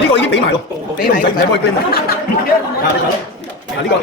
呢個已經俾埋咯，俾埋，唔使幫佢 claim 埋。嗱呢個交俾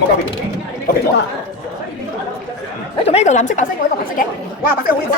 我交俾 OK。你做咩呢度藍色白色我呢個白色嘅？哇，白色好嘢喎！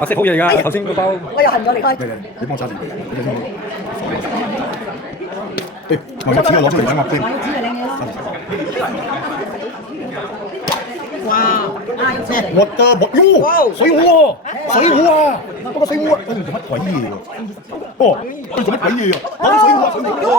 白色好嘢㗎，頭先個包。我又恨咗離開。你幫我揸住，你先。誒，我有錢我攞出嚟揾我 claim。哇！我的喲，水壺喎，水壺啊，不過水壺做乜鬼嘢喎？哦，佢做乜鬼嘢啊？攞水壺啊，水壺！哇！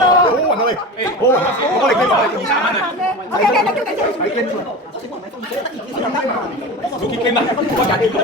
好運啊你，好運啊！我幫你 claim 埋200蚊啊。OK，睇 claim 出嚟。早結 claim 啊！我廿幾個。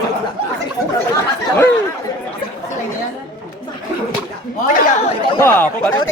哇！波仔。到你。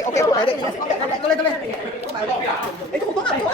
你都好多顏色啊！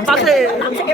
藍色嘅。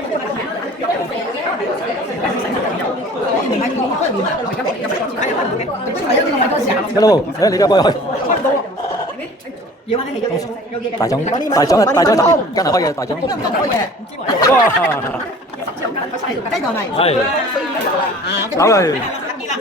Hello，你而家幫佢開。大獎，今日開嘅大獎。哇！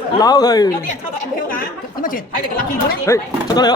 撈佢。有啲人抽到 MQ 㗎，咁啊轉睇你個 lucky 咧。出咗嚟咯！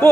哇！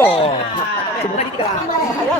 全部都係呢啲㗎啦。係啊。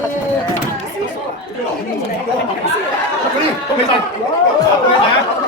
恭喜晒！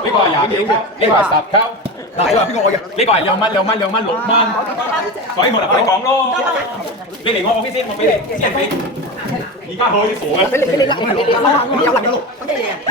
呢個係廿幾嘅，呢個係10溝。嗱，邊個我嘅？呢個係2蚊、2蚊、2蚊、6蚊。所以我就同你講咯，你嚟我office先，我俾你私人俾。而家可以傻嘅。俾你啦，有能嘅路。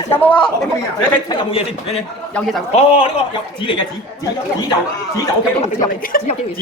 有冇啊？你睇有冇嘢先，你。有嘢就。哦，呢個有紙嚟嘅紙就 OK 咯。紙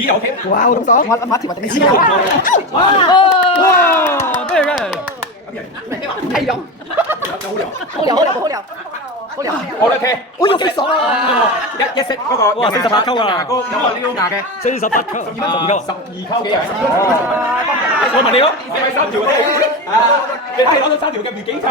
就 OK。哇，好爽！我諗下條話定你知啊。哇！咩嘅？係用。好料。我哋聽。我要幾爽啊！一式嗰個哇，48溝啊！有個撩牙嘅48溝，12溝，12溝嘅。我問你咯，你係3條嘅？你係攞咗3條嘅，預幾層？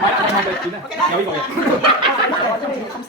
係，有呢個嘅。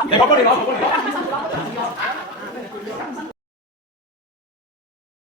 你攞，幫你攞。